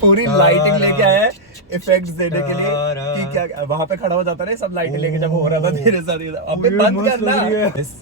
पूरी लाइटिंग लेके आया है इफेक्ट्स देने के लिए कि क्या वहां पे खड़ा हो जाता है सब लाइटें लेके जब हो रहा था तेरे साथ। अबे बंद करना। This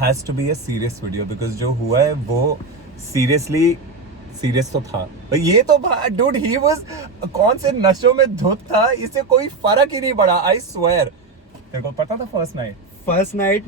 has to be a serious video because जो हुआ है वो सीरियस तो था। ये तो डूड ही वाज कौन से नशों में धुत था, इससे कोई फर्क ही नहीं पड़ा। I swear. तेरे को पता था फर्स्ट नाइट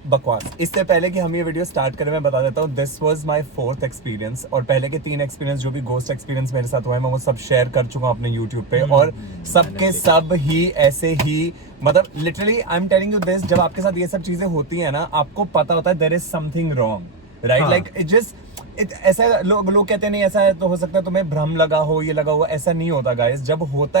बकवास। इससे पहले कि हम ये वीडियो स्टार्ट करें मैं बता देता हूँ this was my 4th experience. और पहले के 3 एक्सपीरियंस जो भी गोस्ट एक्सपीरियंस मेरे साथ हुआ है मैं वो सब शेयर कर चुका हूँ अपने यूट्यूब पे। और सबके सब ही ऐसे ही मतलब literally I am telling you this, जब आपके साथ ये सब चीजें होती है ना आपको पता होता है there is something wrong, right? Like it just ऐसा लोग कहते हैं नहीं ऐसा है तो हो सकता है तुम्हें भ्रम लगा हो, ये लगा हुआ। ऐसा नहीं होता गाइस। जब होता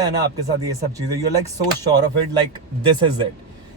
है ना आपके साथ ये सब चीजें you are like so sure of it, like this is it,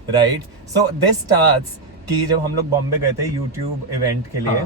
right? So this starts कि जब हम लोग बॉम्बे गए थे यूट्यूब इवेंट के लिए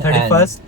31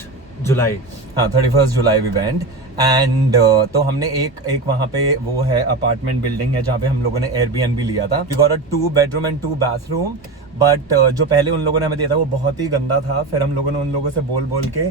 जुलाई। हाँ 31 जुलाई इवेंट। एंड तो हमने एक वहाँ पे वो है अपार्टमेंट बिल्डिंग है जहाँ पे हम लोगों ने एयरबीएनबी लिया था। We got a 2 bedroom and 2 bathroom. But जो पहले उन लोगों ने हमें दिया था वो बहुत ही गंदा था। फिर हम लोगों ने उन लोगों से बोल के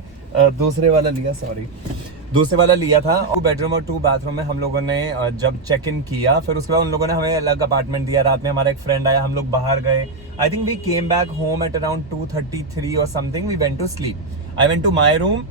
दूसरे वाला लिया था। 2 बेडरूम और 2 बाथरूम में हम लोगों ने जब चेक इन किया फिर उसके बाद उन लोगों ने हमें अलग अपार्टमेंट दिया। रात में हमारा एक फ्रेंड आया, हम लोग बाहर गए। I think we came back home at around 2:33 और something. We went to sleep. I went to my room,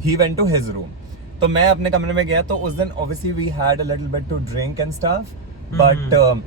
he went to his room. तो मैं अपने कमरे में गया तो उस दिन obviously we had a little bit to drink and stuff. But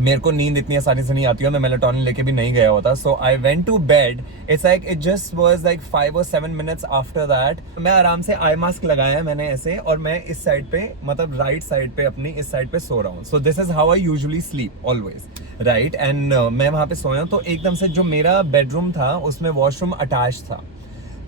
मेरे को नींद इतनी आसानी से नहीं आती है, मैं मेलाटोनिन लेके भी नहीं गया होता। So I went to bed. It's like it just was like 5 or 7 minutes after that मैं आराम से आई मास्क लगाया मैंने ऐसे, और मैं इस साइड पे मतलब राइट साइड पे अपनी इस साइड पे सो रहा हूँ। So this is how I usually sleep always, right? And मैं वहां पे सोया तो एकदम से जो मेरा बेडरूम था उसमें वॉशरूम अटैच था।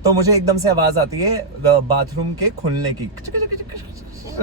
तो मुझे एकदम से आवाज आती है बाथरूम के खुलने की,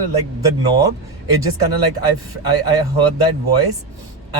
like the knob. It just kind of like I heard that voice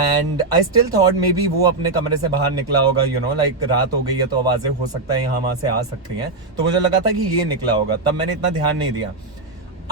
and I still thought maybe वो अपने कमरे से बाहर निकला होगा, you know, like रात हो गई है तो आवाजें हो सकता है यहाँ वहां से आ सकती हैं। तो मुझे लगा था कि ये निकला होगा, तब मैंने इतना ध्यान नहीं दिया।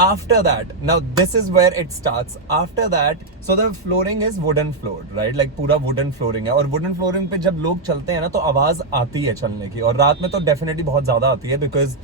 After that, now this is where it starts. After that, so the flooring is wooden floored, right? Like पूरा wooden flooring है। और wooden flooring पे जब लोग चलते हैं ना तो आवाज आती है चलने की, और रात में तो definitely बहुत ज्यादा आती है because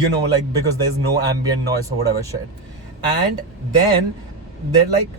you know like because there is no ambient noise or whatever shit. And then they're like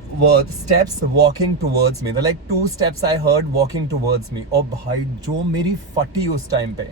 steps walking towards me. They're like 2 steps I heard walking towards me. Oh भाई जो मेरी फटी उस time पे।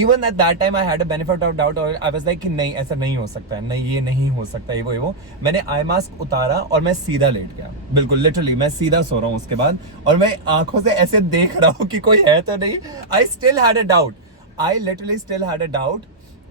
Even at that time I had a benefit of doubt और I was like कि नहीं ऐसा नहीं हो सकता है, नहीं ये नहीं हो सकता है, वो मैंने आई मास्क उतारा और मैं सीधा लेट गया। बिल्कुल लिटरली मैं सीधा सो रहा हूँ उसके बाद, और मैं आंखों से ऐसे देख रहा हूँ कि कोई है तो नहीं। I still had a doubt. I literally still had a doubt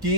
कि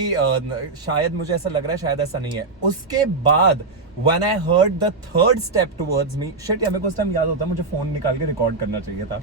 शायद मुझे ऐसा लग रहा है शायद ऐसा नहीं है। उसके बाद when I heard the 3rd step towards me, shit यार मेरे को उस टाइम याद होता मुझे फोन निकाल के रिकॉर्ड करना चाहिए था।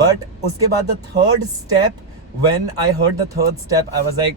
But उसके बाद the 3rd step, when I heard the 3rd step, I was like,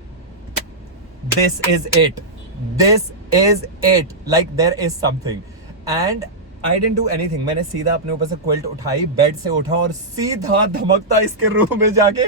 this is it. This is it. Like there is something. And I didn't do anything. मैंने सीधा अपने ऊपर से क्विल्ट उठाई, बेड से उठा और सीधा धमकता इसके रूम में जाके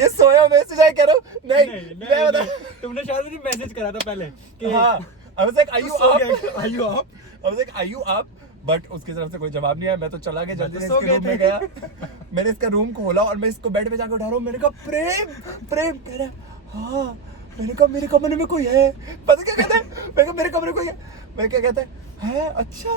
ये सोया मैसेज आई कह रहा हूँ नहीं मैं बता तुमने शायद मुझे मैसेज करा था पहले कि हाँ I was like, are you up? Are you up? I was like, are you up? But उसकी तरफ से कोई जवाब नहीं आया। मैं तो चला गया जल्दी से इसके रूम में गया। मैंने इसका रूम खोला और मैं इसको बेड पे जाके उठा रहा हूँ। मैंने कहा प्रेम कह रहा है हाँ। मैंने कहा मेरे कमरे में कोई है। पता क्या कहता है? मैंने कहा मेरे कमरे में कोई है। मैं क्या कहता है अच्छा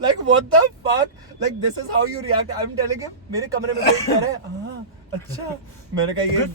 like what the fuck, like this is how you react. I'm telling him मेरे कमरे में कोई कह रहा है हाँ अच्छा। मैंने कहा ये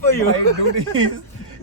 dude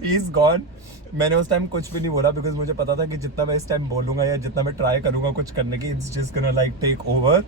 he's gone. मैंने उस टाइम कुछ भी नहीं बोला बिकॉज मुझे पता था कि जितना मैं इस टाइम बोलूंगा या जितना मैं ट्राई करूंगा कुछ करने की it's just gonna like take over.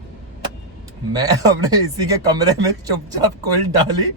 मैं अपने इसी के कमरे में चुपचाप कोल्ड डाली,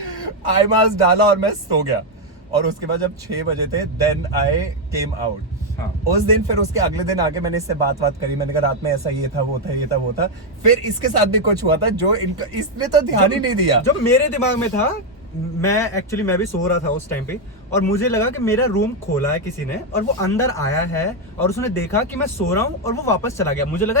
आई मास्क डाला और मैं सो गया। और उसके बाद जब 6 बजे थे देन आई केम आउट। उस दिन फिर उसके अगले दिन आके मैंने इससे बात करी। मैंने कहा रात में ऐसा ये था वो था। फिर इसके साथ भी कुछ हुआ था जो इनका इसने तो ध्यान ही नहीं दिया। जो मेरे दिमाग में था, मैं भी सो रहा था उस टाइम पे, और मुझे लगा कि मेरा रूम खोला है किसी ने और वो अंदर आया है और उसने देखा कि मैं सो रहा हूँ और वो वापस चला गया। मुझे लगा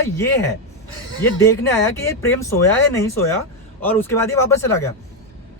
ये देखने आया कि ये प्रेम सोया है नहीं सोया, और उसके बाद ये वापस चला गया।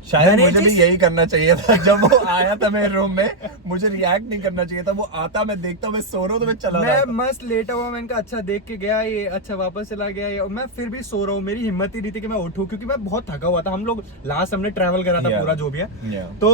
शायद मैंने मुझे भी जिस- यही करना चाहिए था जब वो आया था मेरे रूम में, मुझे रिएक्ट नहीं करना चाहिए था। वो आता, मैं देखता हूँ, मैं सो रहा हूँ तो मैं चला मैं जाता। मस्त लेटा हुआ, मैंने कहा अच्छा देख के गया ये, अच्छा वापस चला गया ये, और मैं फिर भी सो रहा हूँ। मेरी हिम्मत ही नहीं थी कि मैं उठूं, क्योंकि मैं बहुत थका हुआ था। हम लोग लास्ट हमने ट्रैवल करा था Yeah. पूरा जो भी है, Yeah. तो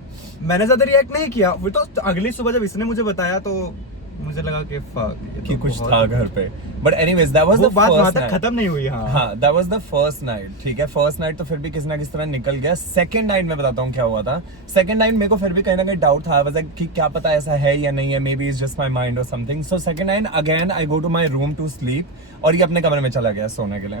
मैंने ज्यादा रिएक्ट नहीं किया। फिर तो अगली सुबह जब इसने मुझे बताया तो मुझे लगा कि fuck, ये कि तो कुछ बहुत- था घर पे। बट एनीवेज दैट वाज वो द बात वहां फर्स्ट तक नाइट। खत्म नहीं हुई। हाँ हाँ, that was the first night. ठीक है, फर्स्ट नाइट तो फिर भी किसी ना किसी तरह निकल गया। सेकंड नाइट में बताता हूँ क्या हुआ था। सेकंड नाइट मेरे को फिर भी कहीं ना कहीं डाउट था, वाज कि क्या पता ऐसा है या नहीं है, maybe it's just my mind or something. So second night again I go to my room to sleep, और ये अपने कमरे में चला गया सोने के लिए।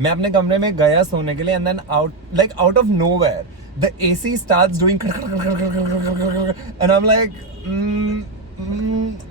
मैं अपने कमरे में गया सोने के लिए, and then out of nowhere the AC starts doing and I am like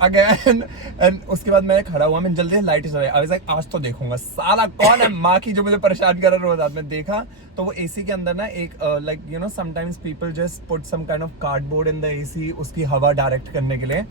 again. And उसके बाद मैं खड़ा हुआ, मैंने जल्दी से लाइट चलाई। आई वाज लाइक आज तो देखूंगा साला कौन है माँ की जो मुझे परेशान कर रहा है रोज रात में। देखा तो वो एसी के अंदर ना एक like you know sometimes people just put some kind of cardboard in the AC, उसकी हवा डायरेक्ट करने के लिए।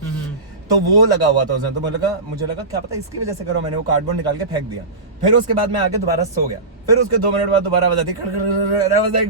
तो वो लगा हुआ था उसमें, तो मुझे लगा क्या पता इसकी वजह से करो। मैंने वो कार्डबोर्ड निकाल के फेंक दिया। फिर उसके बाद मैं आके दोबारा सो गया। फिर उसके 2 मिनट बाद दोबारा आवाज आती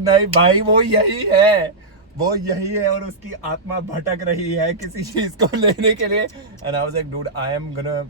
नहीं भाई वो यही है, वो यही है, और उसकी आत्मा भटक रही है किसी चीज को लेने के लिए। And I was like dude I am gonna,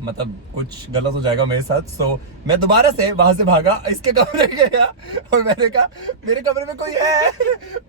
मतलब कुछ गलत हो जाएगा मेरे साथ। सो मैं दोबारा से वहां से भागा, इसके कमरे गया और मैंने कहा मेरे कमरे में कोई है,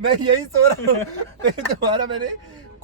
मैं यही सो रहा हूँ। फिर दोबारा मैंने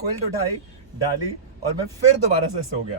क्विल्ट उठाई, डाली, और मैं फिर दोबारा से सो गया।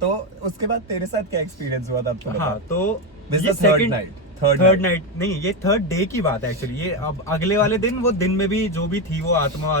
तो उसके बाद तेरे साथ क्या एक्सपीरियंस हुआ था अब तो बता। हाँ, तो This is ये the third second- night. Third night नहीं, ये थर्ड डे की बात है एक्चुअली। ये अब अगले वाले दिन, वो दिन में भी जो भी थी वो आत्मा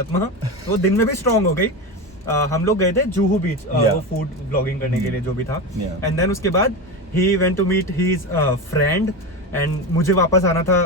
वो दिन में भी स्ट्रांग हो गई। हम लोग गए थे जूहू बीच, Yeah. वो फूड ब्लॉगिंग करने के लिए जो भी था। Yeah. एंड देन उसके बाद he went to meet his friend, and मुझे वापस आना था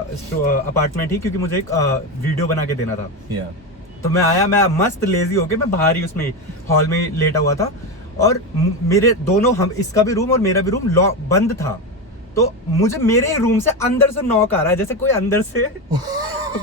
अपार्टमेंट ही, क्योंकि मुझे एक वीडियो बना के देना था। Yeah. तो मैं आया, मैं मस्त लेजी होके मैं बाहर ही उसमें हॉल में लेटा हुआ था, और मेरे दोनों, हम इसका भी रूम और मेरा भी रूम बंद था। तो मुझे मेरे रूम से अंदर से नॉक आ रहा है, जैसे कोई अंदर से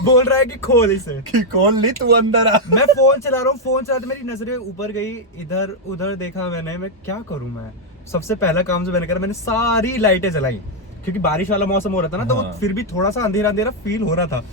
बोल रहा है कि खोल इसे। कि कौन ली तू अंदर आ। मैं फोन चला रहा हूँ, फोन चलाते मेरी नजरें ऊपर गई, इधर उधर देखा मैंने, मैं क्या करूं। मैं सबसे पहला काम जो मैंने करा, मैंने सारी लाइटें जलाई, क्योंकि बारिश वाला मौसम हो रहा था ना, तो हाँ। वो फिर भी थोड़ा सा अंधेरा अंधेरा फील हो रहा था।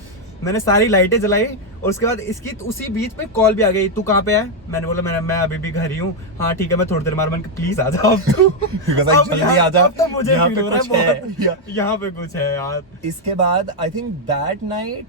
मैंने सारी लाइटें जलाई, और उसके बाद इसकी उसी बीच में कॉल भी आ गई, तू कहाँ पे है? मैंने बोला मैं अभी भी घर ही हूँ। हाँ ठीक है, मैं थोड़ी देर मार, मैंने प्लीज आ जाओ अब तू। Because like, जल्दी आ जा, अब तो मुझे यहाँ फील पे हो रहा कुछ है है। बहुत, यहाँ पे कुछ है यार। इसके बाद आई थिंक दैट नाइट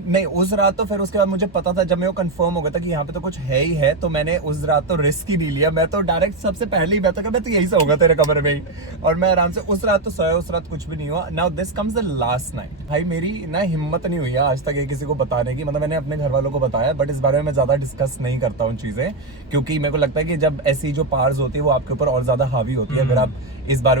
नहीं, उस रात तो फिर उसके बाद मुझे पता था, जब मैं वो कंफर्म हो गया था कि यहाँ पे तो कुछ है ही है, तो मैंने उस रात तो रिस्क ही नहीं लिया। मैं तो डायरेक्ट सबसे पहले ही मैं तो यही सोऊंगा तेरे कमरे में ही, और मैं आराम से उस रात तो सोया। उस रात कुछ भी नहीं हुआ। Now this comes the last night. भाई मेरी ना हिम्मत नहीं हुई है आज तक ये किसी को बताने की, मतलब मैंने अपने घर वालों को बताया, बट इस बारे में मैं ज्यादा डिस्कस नहीं करता हूँ चीजें, क्योंकि मेरे को लगता है कि जब ऐसी जो पार्स होती है वो आपके ऊपर और ज्यादा हावी होती है। अगर आप इस बारे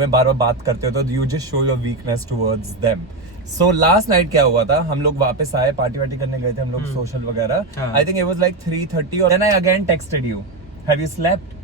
में बार बार बात करते हो तो you just show your weakness towards them. So last night क्या हुआ था, हम लोग वापस आए, पार्टी वार्टी करने गए थे हम लोग, सोशल वगैरह। हाँ। I think it was like 3:30 और then I again texted you, have you slept?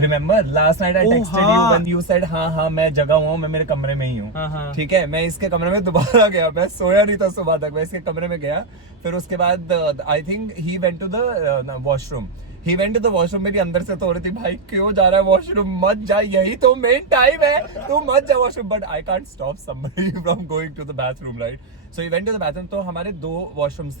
Remember last night I Oh, texted you हाँ। व्हेन यू सेड हाँ मैं जगा हुआ हूँ, मैं मेरे कमरे में ही हूँ। हाँ, हाँ। ठीक है, मैं इसके कमरे में दोबारा गया, मैं सोया नहीं था सुबह तक, मैं इसके कमरे में गया। फिर उसके बाद I think he went to the washroom. He went to the washroom, मेरी अंदर से तो हो रही थी भाई क्यों जा रहा है वॉशरूम, मत जा, यही तो मेन टाइम है, तू मत जा washroom. But I can't stop somebody from going to the bathroom, right? So he went to the bathroom. तो हमारे 2 वॉशरूम्स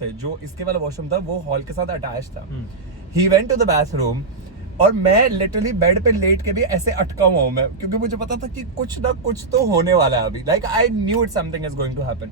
थे, जो इसके वाला वॉशरूम था वो हॉल के साथ अटैच था। He went to the bathroom, और मैं लिटरली बेड पे लेट के भी ऐसे अटका हुआ हूं मैं, क्योंकि मुझे पता था कि कुछ ना कुछ तो होने वाला है अभी, like I knew it something is going to happen.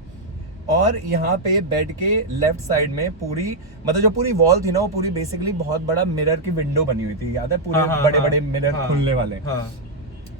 और यहाँ पे बेड के लेफ्ट साइड में पूरी, मतलब जो पूरी वॉल थी ना, वो पूरी बेसिकली बहुत बड़ा मिरर की विंडो बनी हुई थी, याद है? पूरे बड़े बड़े मिरर खुलने वाले,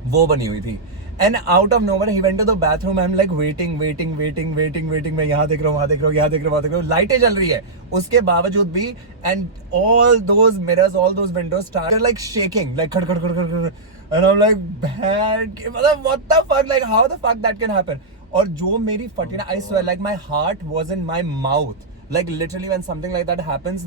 वो बनी हुई थी। And out of nowhere he went to the bathroom. I am like waiting, मैं यहाँ देख रहा हूँ, वहां देख रहा हूँ, यहाँ देख रहा हूँ, वहां देख रहा हूँ, लाइटें जल रही है उसके बावजूद भी। And all those mirrors, all those Windows started like shaking, like खड़ खड़ खड़ खड़ खड़। एंड आई एम लाइक मतलब what the fuck, like how the fuck that can happen. और जो मेरी फटी ना, I swear like my heart was in my mouth, like literally when something like that happens,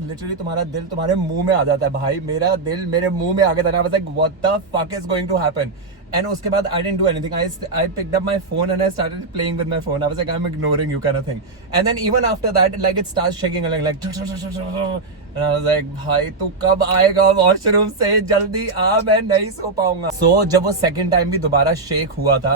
literally तुम्हारा दिल तुम्हारे मुंह में आ जाता है। भाई मेरा दिल मेरे मुंह में आ गया था, I was like what the fuck is going to happen. And उसके बाद I didn't do anything. I picked up my phone and I started playing with my phone. I was like, I'm ignoring you kind of thing. And then even after that, like it starts shaking like and I was like, भाई तू कब आएगा washroom से, जल्दी आ, मैं नहीं सो पाऊंगा। So जब वो सेकंड टाइम भी दोबारा शेक हुआ था,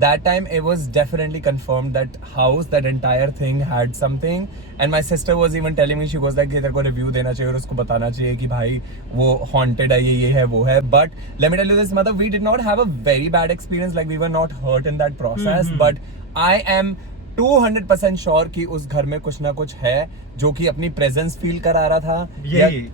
that time it was definitely confirmed that house, that entire thing had something. And my sister was even telling me, she was like, तेरे को review देना चाहिए और उसको बताना चाहिए कि भाई वो haunted है, ये है, वो है. But let me tell you this, मतलब we did not have a very bad experience, like we were not hurt in that process. But I am 200% sure कि उस घर में कुछ ना कुछ है जो कि अपनी प्रेजेंस फील करा रहा था,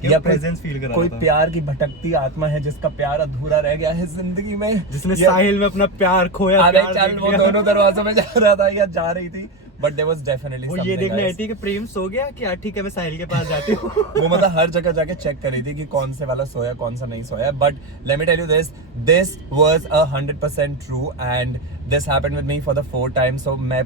या प्रेजेंस फील करा कोई रहा था. प्यार की भटकती आत्मा है जिसका प्यार अधूरा रह गया है जिंदगी में, जिसने साहिल में अपना प्यार खोया. अबे प्यार चल देख वो लिया. दोनों दरवाजों में जा रहा था या जा रही थी. बट देयर वाज डेफिनेटली वो समथिंग. ये देखने आई थी कि प्रेम सो गया कि ठीक है मैं साहिल के पास जाती हूँ. वो मतलब हर जगह जाके चेक कर रही थी कि कौन से वाला सोया कौन सा नहीं सोया. But let me tell you this was 100% true and this happened with me for the 4th time. So मैं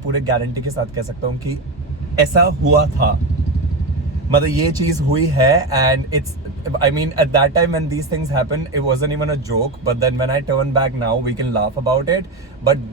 पूरे गारंटी के साथ कह सकता हूँ कि ऐसा हुआ था, मतलब ये चीज हुई है. And it's I mean at that time when these things happened it wasn't even a joke, but then when I turn back now we can laugh about it. But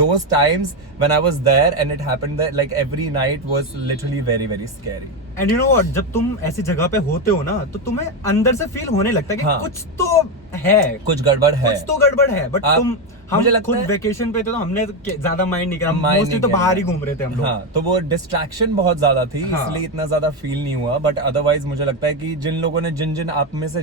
those times when I was there and it happened that like every night was literally very very scary. And you know what, जब तुम ऐसी जगह पे होते हो ना तो तुम्हें अंदर से फील होने लगता है कि हाँ. कुछ तो है, कुछ गड़बड़ है, कुछ तो गड़बड़ है. बट हम मुझे लगता खुद है वेकेशन पे थे तो हमने ज्यादा माइंड नहीं करा, Mind मोस्टली नहीं तो किया. बाहर ही घूम रहे थे हम लोग. हाँ, तो वो डिस्ट्रैक्शन बहुत ज्यादा थी. हाँ. इसलिए इतना ज्यादा फील नहीं हुआ. बट अदरवाइज मुझे लगता है कि जिन लोगों ने जिन आप में से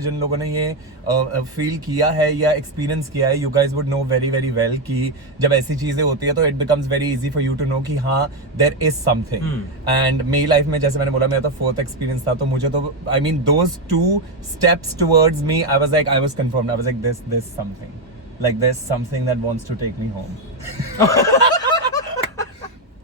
जिन लोगों ने ये फील किया है या एक्सपीरियंस किया है, you guys would know very very well कि जब ऐसी चीजें होती है तो it becomes very easy for you to know कि हाँ देयर इज समथिंग. एंड मेरी लाइफ में जैसे मैंने बोला मेरा तो 4th एक्सपीरियंस था, तो मुझे तो I mean those 2 steps towards me I was confirmed. I was like this something, like there's something that wants to take me home.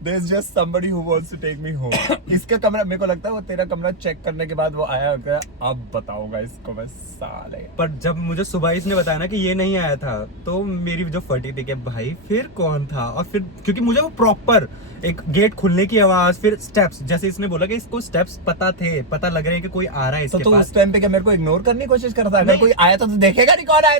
There's just somebody who wants to take me home. इसका कमरा मेरे को लगता है वो तेरा कमरा check करने के बाद वो आया होगा, अब बताऊंगा इसको मैं साले. पर जब मुझे सुबह इसने बताया ना कि ये नहीं आया था तो मेरी जो फटी थी कि भाई फिर कौन था. और फिर क्योंकि मुझे वो प्रॉपर एक गेट खुलने की आवाज, फिर स्टेप्स, जैसे इसने बोला कि इसको स्टेप्स पता थे, पता लग रहे हैं कि कोई आ रहा है इसके तो पास. उस टाइम पे क्या मेरे को इग्नोर करने की कोशिश कर रहा था? अगर नहीं. कोई आया तो देखेगा नहीं कौन आया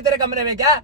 तेरे कमरे में क्या?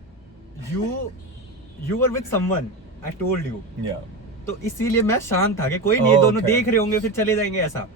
You were with someone, I told you. Yeah. तो इसीलिए मैं शांत था कि कोई नहीं, ये दोनों Okay. देख रहे होंगे फिर चले जाएंगे ऐसा.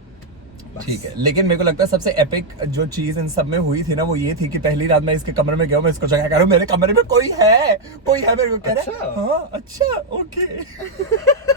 बस. ठीक है, लेकिन मेरे को लगता है सबसे एपिक जो चीज इन सब में हुई थी ना वो ये थी कि पहली रात मैं इसके कमरे में गया, मैं इसको जगह कह रहा हूँ मेरे कमरे में कोई है मेरे को कह रहा है अच्छा. हाँ अच्छा okay.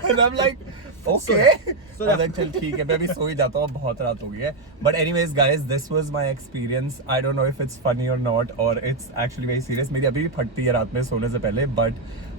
And I'm like okay. So I'm like, चल ठीक है मैं अभी सो ही जाता हूँ, बहुत रात हो गई है. But anyways guys, this was my experience. I don't know if it's funny or not or it's actually very serious. मेरी अभी भी फटती है रात में सोने से पहले, but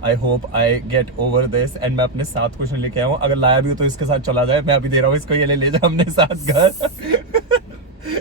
I hope I get over this. And मैं अपने साथ कुछ नहीं लेके आया हूँ, अगर लाया भी हो तो इसके साथ चला जाए. मैं अभी दे रहा हूँ इसको, ये ले जा अपने साथ घर.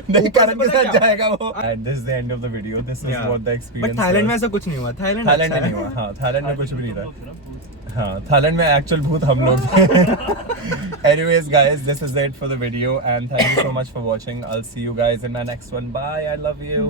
नहीं करण के साथ जाएगा वो. And this is the end of the video. This is what the experience. But Thailand में was. ऐसा कुछ नहीं हुआ. थाईलैंड में अच्छा नहीं है. हुआ. हाँ थाईलैंड में कुछ भी नहीं था. हाँ थाईलैंड में एक्चुअल भूत हम लोग थे. Anyways guys, this is it for the video and thank you so much for watching. I'll see you guys in my next one. Bye. I love you.